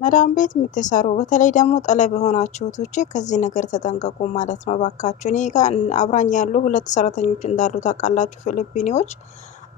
መዳም ቤት የምትሰሩ በተለይ ደግሞ ጠለብ የሆናችሁ እህቶቼ ከዚህ ነገር ተጠንቀቁ ማለት ነው። ባካችሁ እኔ ጋር አብራኝ ያሉ ሁለት ሰራተኞች እንዳሉ ታውቃላችሁ፣ ፊሊፒኒዎች።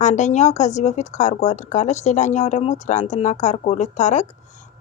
አንደኛዋ ከዚህ በፊት ካርጎ አድርጋለች፣ ሌላኛው ደግሞ ትላንትና ካርጎ ልታረግ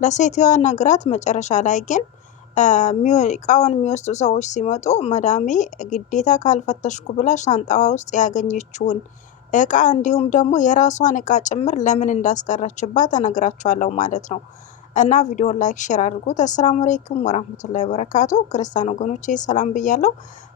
ለሴትዋ ነግራት፣ መጨረሻ ላይ ግን እቃውን የሚወስዱ ሰዎች ሲመጡ መዳሜ ግዴታ ካልፈተሽኩ ብላ ሻንጣዋ ውስጥ ያገኘችውን እቃ እንዲሁም ደግሞ የራሷን እቃ ጭምር ለምን እንዳስቀረችባት እነግራችኋለሁ ማለት ነው። እና ቪዲዮን ላይክ ሼር አድርጉት። አሰላሙ አለይኩም ወራህመቱላሂ ወበረካቱ። ክርስቲያን ወገኖቼ ሰላም ብያለሁ።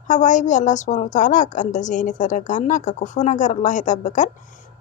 ሀባይቢ አላህ ሱብሃነሁ ወተዓላ እንደዚህ አይነት አደጋና ከክፉ ነገር አላህ ይጠብቀን።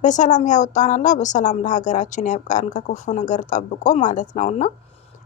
በሰላም ያወጣን አላህ በሰላም ለሀገራችን ያብቃን ከክፉ ነገር ጠብቆ ማለት ነውና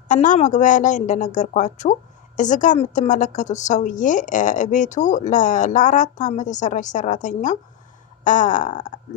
እና መግቢያ ላይ እንደነገርኳችሁ እዚህ ጋር የምትመለከቱት ሰውዬ ቤቱ ለአራት አመት የሰራች ሰራተኛ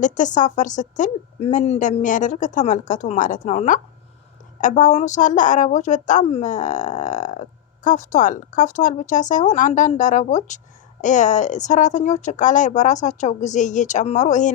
ልትሳፈር ስትል ምን እንደሚያደርግ ተመልከቱ ማለት ነውና በአሁኑ ሳለ አረቦች በጣም ከፍቷል ብቻ ሳይሆን አንዳንድ አረቦች ሰራተኞች እቃ ላይ በራሳቸው ጊዜ እየጨመሩ ይሄ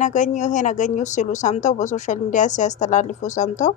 ነገኘው ሲሉ ሰምተው በሶሻል ሚዲያ ሲያስተላልፉ ሰምተው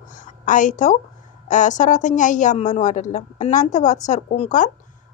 አይተው ሰራተኛ እያመኑ አይደለም። እናንተ ባትሰርቁ እንኳን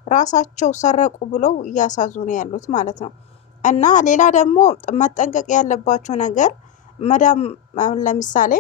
ራሳቸው ሰረቁ ብለው እያሳዙ ነው ያሉት ማለት ነው። እና ሌላ ደግሞ መጠንቀቅ ያለባቸው ነገር መዳም ለምሳሌ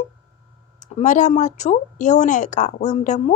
መዳማችሁ የሆነ እቃ ወይም ደግሞ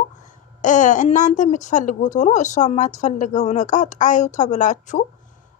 እናንተ የምትፈልጉት ሆኖ እሷ የማትፈልገውን እቃ ጣዩ ተብላችሁ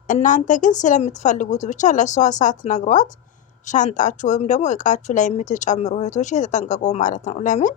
እናንተ ግን ስለምትፈልጉት ብቻ ለእሷ ሳትነግሯት ሻንጣችሁ ወይም ደግሞ እቃችሁ ላይ የምትጨምሩ እህቶች የተጠንቀቁ ማለት ነው። ለምን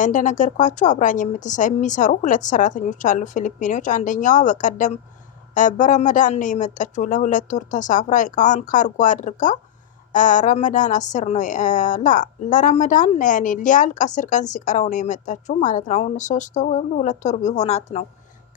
እንደነገርኳችሁ አብራኝ የሚሰሩ ሁለት ሰራተኞች አሉ ፊሊፒኖች። አንደኛዋ በቀደም በረመዳን ነው የመጣችው። ለሁለት ወር ተሳፍራ እቃዋን ካርጎ አድርጋ ረመዳን 10 ነው ለረመዳን ያኔ ሊያልቅ 10 ቀን ሲቀረው ነው የመጣችው ማለት ነው። አሁን 3 ወር ወይም 2 ወር ቢሆናት ነው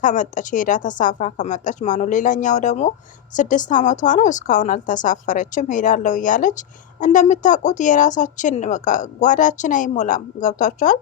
ከመጣች ሄዳ ተሳፍራ ከመጣች ማለት ነው። ሌላኛው ደግሞ 6 አመቷ ነው፣ እስካሁን አልተሳፈረችም። ሄዳለሁ እያለች እንደምታውቁት የራሳችን በቃ ጓዳችን አይሞላም። ገብቷቸዋል።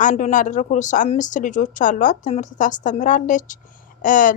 አንዱን አደረኩ። 5 ልጆች አሏት። ትምህርት ታስተምራለች።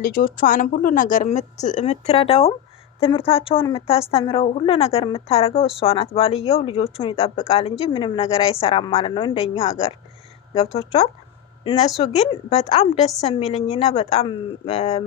ልጆቿንም ሁሉ ነገር የምትረዳውም ትምህርታቸውን የምታስተምረው ሁሉ ነገር የምታረገው እሷ ናት። ባልየው ልጆቹን ይጠብቃል እንጂ ምንም ነገር አይሰራም ማለት ነው። እንደኛ ሀገር ገብቶቻል። እነሱ ግን በጣም ደስ የሚልኝና በጣም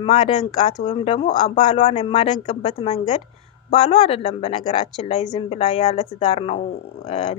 ማደንቃት ወይም ደግሞ ባሏን የማደንቅበት መንገድ ባሏ አይደለም በነገራችን ላይ ዝም ብላ ያለ ትዳር ነው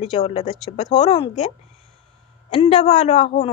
ልጅ የወለደችበት። ሆኖም ግን እንደ ባሏ ሆኖ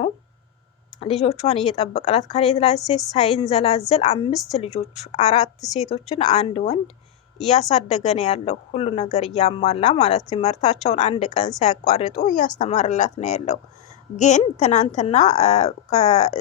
ልጆቿን እየጠበቀላት ከሌት ላይ ሴት ሳይንዘላዘል 5 ልጆች 4 ሴቶችን 1 ወንድ እያሳደገ ነው ያለው። ሁሉ ነገር እያሟላ ማለት ትምህርታቸውን 1 ቀን ሳያቋርጡ እያስተማረላት ነው ያለው። ግን ትናንትና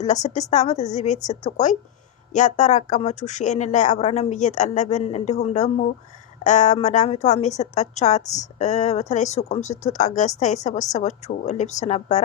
ለ6 አመት እዚህ ቤት ስትቆይ ያጠራቀመችው ሺኤን ላይ አብረንም እየጠለብን እንዲሁም ደግሞ መዳሚቷም የሰጠቻት በተለይ ሱቁም ስትወጣ ገዝታ የሰበሰበችው ልብስ ነበረ።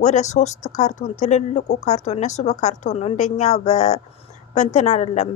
ወደ 3 ካርቶን ትልልቁ ካርቶን፣ እነሱ በካርቶን ነው እንደኛ በእንትን አይደለም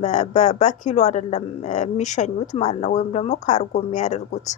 በኪሎ አይደለም የሚሸኙት ማለት ነው። ወይም ደግሞ ካርጎ የሚያደርጉት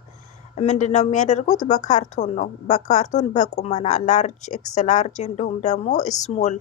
ምንድነው የሚያደርጉት? በካርቶን ነው። በካርቶን በቁመና ላርጅ፣ ኤክስ ላርጅ እንዲሁም ደግሞ ስሞል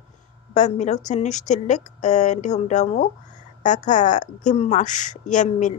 በሚለው ትንሽ፣ ትልቅ እንዲሁም ደግሞ ከግማሽ የሚል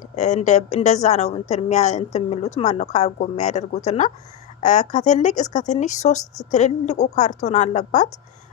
እንደዛ ነው እንትን የሚሉት ማለት ነው ካርጎ የሚያደርጉት። እና ከትልቅ እስከ ትንሽ 3 ትልልቁ ካርቶን አለባት።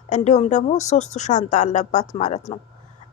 እንዲሁም ደግሞ 3 ሻንጣ አለባት ማለት ነው።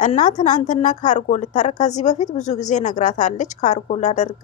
እና ትናንትና ካርጎ ልታረግ ከዚህ በፊት ብዙ ጊዜ ነግራታለች። ካርጎ ላደርግ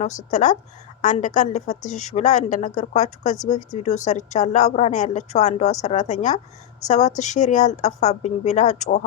ነው ስትላት አንድ ቀን ልፈትሽሽ ብላ እንደነገርኳችሁ ከዚህ በፊት ቪዲዮ ሰርቻለሁ። አብራና ያለችው አንዷ ሰራተኛ 7000 ሪያል ጠፋብኝ ብላ ጮሃ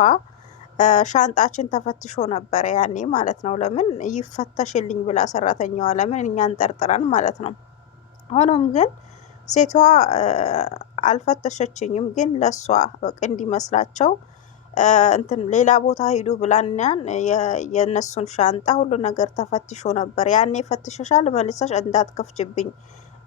ሻንጣችን ተፈትሾ ነበር ያኔ ማለት ነው። ለምን ይፈተሽልኝ ብላ ሰራተኛዋ ለምን እኛን ጠርጥረን ማለት ነው። ሆኖም ግን ሴቷ አልፈተሸችኝም። ግን ለሷ በቃ እንዲመስላቸው እንትን ሌላ ቦታ ሄዱ ብላኛን የነሱን ሻንጣ ሁሉ ነገር ተፈትሾ ነበር። ያኔ ፈትሸሻል መልሰሽ እንዳትከፍችብኝ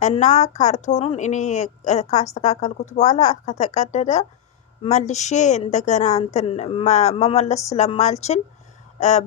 እና ካርቶኑን እኔ ካስተካከልኩት በኋላ ከተቀደደ መልሼ እንደገና እንትን መመለስ ስለማልችል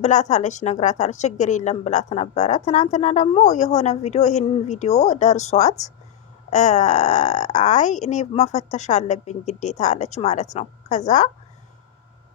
ብላታለች፣ ነግራታለች። ችግር የለም ብላት ነበረ። ትናንትና ደግሞ የሆነ ቪዲዮ ይሄንን ቪዲዮ ደርሷት አይ እኔ መፈተሽ አለብኝ ግዴታ አለች ማለት ነው። ከዛ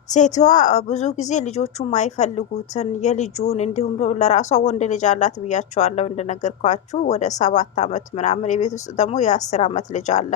ሴትዋ ብዙ ጊዜ ልጆቹ ማይፈልጉትን የልጁን እንዲሁም ለራሷ ወንድ ልጅ አላት ብያቸዋለሁ እንደነገርኳችሁ ወደ 7 አመት ምናምን። የቤት ውስጥ ደግሞ የ10 አመት ልጅ አለ።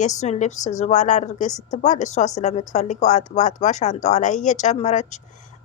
የእሱን ልብስ ዙባላ አድርገ ስትባል እሷ ስለምትፈልገው አጥባ ሻንጣዋ ላይ እየጨመረች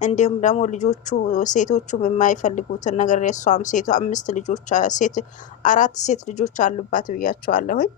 እንዲሁም ደግሞ ልጆቹ ሴቶቹ የማይፈልጉትን ነገር የሷም ሴቱ 5 ልጆች አራት ሴት ልጆች አሉባት ብያቸዋለሁኝ።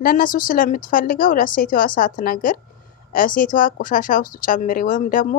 ለነሱ ስለምትፈልገው ለሴቷ ነገር ሴቷ ቆሻሻ ውስጥ ጨምሪ ወይም ደግሞ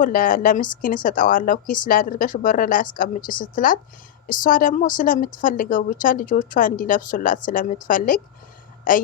ለምስኪን ሰጠዋለሁ ኪስ ላይ አድርገሽ በር ላይ አስቀምጪ ስትላት እሷ ደግሞ ስለምትፈልገው ብቻ ልጆቿ እንዲለብሱላት ስለምትፈልግ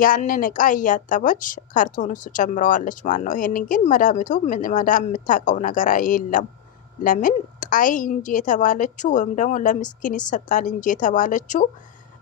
ያንን እቃ እያጠበች ካርቶን ውስጥ ጨምረዋለች ማለት ነው። ይሄንን ግን መዳም የምታውቀው ነገር የለም። ለምን ጣይ እንጂ የተባለችው ወይም ደግሞ ለምስኪን ይሰጣል እንጂ የተባለችው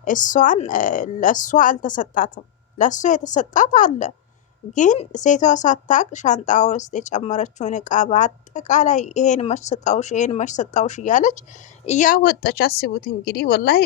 እሷን ለሷ አልተሰጣትም። ለሷ የተሰጣት አለ ግን ሴቷ ሳታቅ ሻንጣ ውስጥ የጨመረችውን እቃ በአጠቃላይ ይሄን መች ሰጣውሽ ይሄን መች ሰጣውሽ እያለች እያወጣች አስቡት እንግዲህ። ወላሂ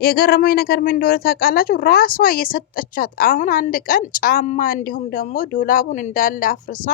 የገረመኝ ነገር ምን እንደሆነ ታውቃላችሁ? ራሷ የሰጠቻት አሁን አንድ ቀን ጫማ እንዲሁም ደግሞ ዶላቡን እንዳለ አፍርሳ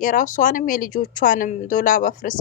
የራሷንም የልጆቿንም ዶላብ አፍርሳ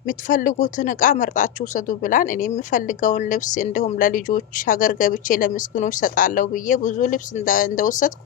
የምትፈልጉትን እቃ መርጣችሁ ውሰዱ ብላን እኔ የምፈልገውን ልብስ እንዲሁም ለልጆች ሀገር ገብቼ ለምስኪኖች ሰጣለሁ ብዬ ብዙ ልብስ እንደወሰድኩ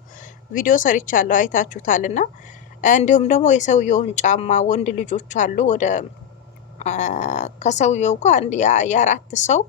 ቪዲዮ ሰርቻለሁ አይታችሁታልና እንዲሁም ደግሞ የሰውየውን ጫማ ወንድ ልጆች አሉ ወደ ከሰውየው ጋር አንድ የአራት ሰው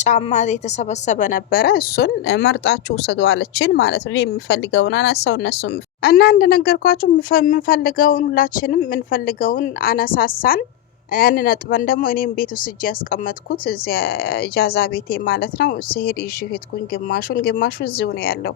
ጫማ የተሰበሰበ ነበረ። እሱን መርጣችሁ ውሰዱ አለችን ማለት ነው። የሚፈልገውን አነሳው እነሱም እና እንደነገርኳችሁ የምንፈልገውን ሁላችንም የምንፈልገውን አነሳሳን። ያንን አጥበን ደግሞ እኔም ቤት ውስጥ ያስቀመጥኩት እዚያ ኢጃዛ ቤቴ ማለት ነው። ሲሄድ ይዤ ሄድኩኝ። ግማሹ እዚሁ ነው ያለው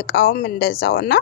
እቃውም እንደዛው እና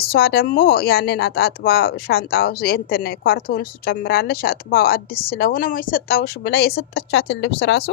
እሷ ደግሞ ያንን አጣጥባ ሻንጣው እንትን ኳርቶን ውስጥ ጨምራለች። አጥባው አዲስ ስለሆነ መች ሰጣውሽ ብላ የሰጠቻትን ልብስ ራሱ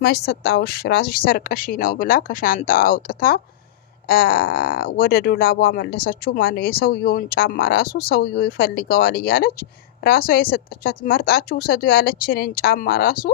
መች ሰጣውሽ ራስሽ ሰርቀሽ ነው ብላ ከሻንጣው አውጥታ ወደ ዶላቧ መለሰችው ማለት ነው። የሰውየውን ጫማ ራሱ ሰውየው ይፈልገዋል እያለች ራሷ የሰጠቻት መርጣችሁ ውሰዱ ያለችንን ጫማ ራሱ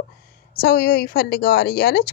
ሰውየው ይፈልገዋል እያለች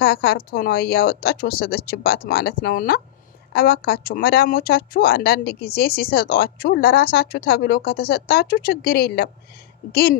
ከካርቶኗ እያወጣች ወሰደችባት ማለት ነውና እባካችሁ መዳሞቻችሁ አንዳንድ ጊዜ ሲሰጧችሁ ለራሳችሁ ተብሎ ከተሰጣችሁ ችግር የለም። ግን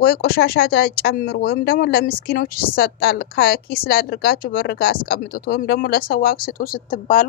ወይ ቆሻሻ ጨምሩ ወይም ደግሞ ለምስኪኖች ይሰጣል ከኪስ ላድርጋችሁ በርጋ አስቀምጡት ወይም ደግሞ ለሰዋቅ ስጡ ስትባሉ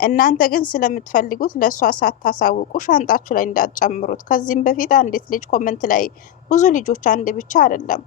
እናንተ ግን ስለምትፈልጉት ለሷ ሳታሳውቁ ሻንጣችሁ ላይ እንዳትጨምሩት። ከዚህም በፊት አንዲት ልጅ ኮመንት ላይ ብዙ ልጆች አንድ ብቻ አይደለም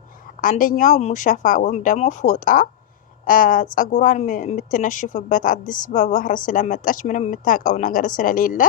አንደኛው ሙሸፋ ወይም ደግሞ ፎጣ ጸጉሯን የምትነሽፍበት አዲስ በባህር ስለመጣች ምንም የምታውቀው ነገር ስለሌለ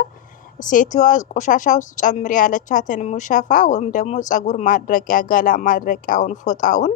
ሴትዋ ቆሻሻ ውስጥ ጨምሪ ያለቻትን ሙሸፋ ወይም ደግሞ ጸጉር ማድረቂያ ገላ ማድረቂያውን ፎጣውን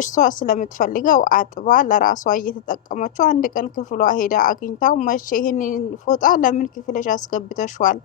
እሷ ስለምትፈልገው አጥባ ለራሷ እየተጠቀመችው አንድ ቀን ክፍሏ ሄዳ አግኝታው መቼ ይሄንን ፎጣ ለምን ክፍለሽ አስገብተሽዋል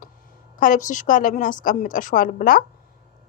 ከልብስሽ ጋር ለምን አስቀምጠሽዋል ብላ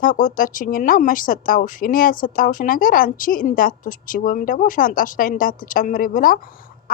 ተቆጣችኝና መች ሰጣውሽ እኔ ያልሰጣውሽ ነገር አንቺ እንዳትወስጂ ወይም ደግሞ ሻንጣሽ ላይ እንዳትጨምሪ ብላ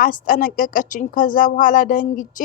አስጠነቀቀችኝ። ከዛ በኋላ ደንግጬ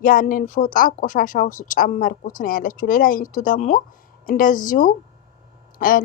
ያንን ፎጣ ቆሻሻ ውስጥ ጨመርኩት ነው ያለችው። ሌላኛይቱ ደግሞ እንደዚሁ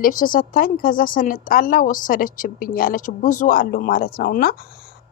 ልብስ ሰታኝ ከዛ ስንጣላ ወሰደችብኝ ያለች ብዙ አሉ ማለት ነውና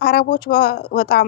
አረቦች በጣም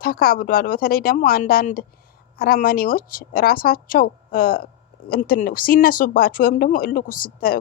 ተካብዷል። በተለይ ደግሞ አንዳንድ አረመኔዎች ራሳቸው እንትን ሲነሱባችሁ ወይም ደግሞ እልቁ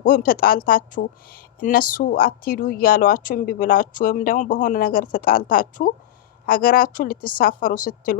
ወይም ተጣልታችሁ እነሱ አትሂዱ እያሏችሁ እምቢ ብላችሁ ወይም ደግሞ በሆነ ነገር ተጣልታችሁ ሀገራችሁ ልትሳፈሩ ስትሉ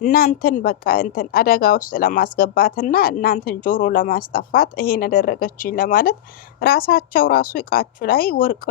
እናንተን በቃ እንትን አደጋ ውስጥ ለማስገባትና እናንተን ጆሮ ለማስጠፋት ይሄን አደረገችኝ ለማለት ራሳቸው ራሱ እቃችሁ ላይ ወርቅ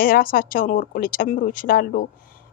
የራሳቸውን ወርቁ ሊጨምሩ ይችላሉ።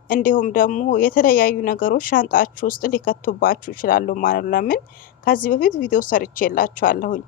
እንዲሁም ደግሞ የተለያዩ ነገሮች ሻንጣችሁ ውስጥ ሊከቱባችሁ ይችላሉ ማለት ነው። ለምን ከዚህ በፊት ቪዲዮ ሰርቼላችኋለሁኝ።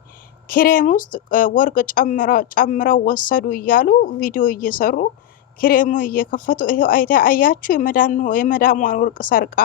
ክሬም ውስጥ ወርቅ ጨምረው ወሰዱ እያሉ ቪዲዮ እየሰሩ ክሬሙ እየከፈቱ ይሄው አያችሁ የመዳሟን ወርቅ ሰርቃ።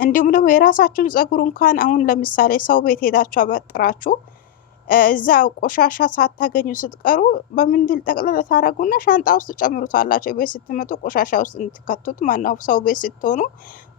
እንዲሁም ደግሞ የራሳችሁን ጸጉር እንኳን አሁን ለምሳሌ ሰው ቤት ሄዳችሁ አበጥራችሁ እዛ ቆሻሻ ሳታገኙ ስትቀሩ በምንድል ጠቅልል ታረጉና ሻንጣ ውስጥ ጨምሩታላችሁ። ቤት ስትመጡ ቆሻሻ ውስጥ እንትከቱት ማናው ሰው ቤት ስትሆኑ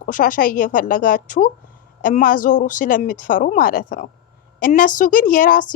ቆሻሻ እየፈለጋችሁ ማዞሩ ስለምትፈሩ ማለት ነው። እነሱ ግን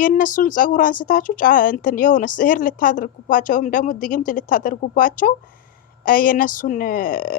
የነሱን ጸጉር አንስታችሁ እንትን የሆነ ስህር ልታደርጉባቸው ወይም ደግሞ ድግምት ልታደርጉባቸው የነሱን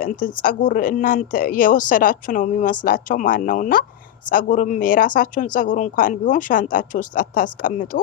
እንትን ጸጉር እናንተ የወሰዳችሁ ነው የሚመስላቸው ማን ነውና ጸጉርም የራሳችሁን ጸጉር እንኳን ቢሆን ሻንጣችሁ ውስጥ አታስቀምጡ።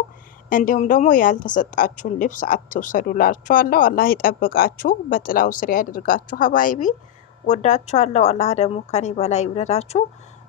እንዲሁም ደግሞ ያልተሰጣችሁን ልብስ አትውሰዱላችኋለሁ። አላህ ይጠብቃችሁ፣ በጥላው ስር ያድርጋችሁ። ሀባይቢ ወዳችኋለሁ። አላህ ደግሞ ከኔ በላይ ይውደዳችሁ።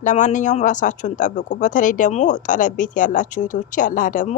ለማንኛውም ራሳችሁን ጠብቁ። በተለይ ደግሞ ጠለብ ቤት ያላችሁ እህቶቼ አላህ ደግሞ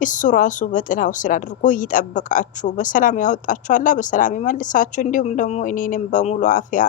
እሱ ራሱ በጥላው ስር አድርጎ ይጠብቃችሁ። በሰላም ያወጣችሁ አላህ በሰላም ይመልሳችሁ። እንዲሁም ደግሞ እኔንም በሙሉ አፍያ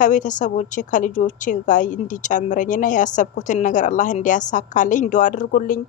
ከቤተሰቦቼ ከልጆቼ ጋር እንዲጨምረኝ እና ያሰብኩትን ነገር አላህ እንዲያሳካልኝ ዱአ አድርጉልኝ።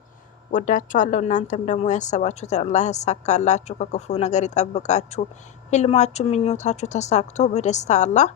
ወዳችኋለሁ። እናንተም ደግሞ ያሰባችሁትን አላህ ያሳካላችሁ፣ ከክፉ ነገር ይጠብቃችሁ። ህልማችሁ ምኞታችሁ ተሳክቶ በደስታ አላህ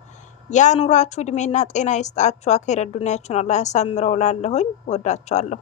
ያኑራችሁ። እድሜና ጤና ይስጣችሁ። አኼረ ዱንያችሁን አላህ ያሳምረው። ላለሁኝ ወዳችኋለሁ።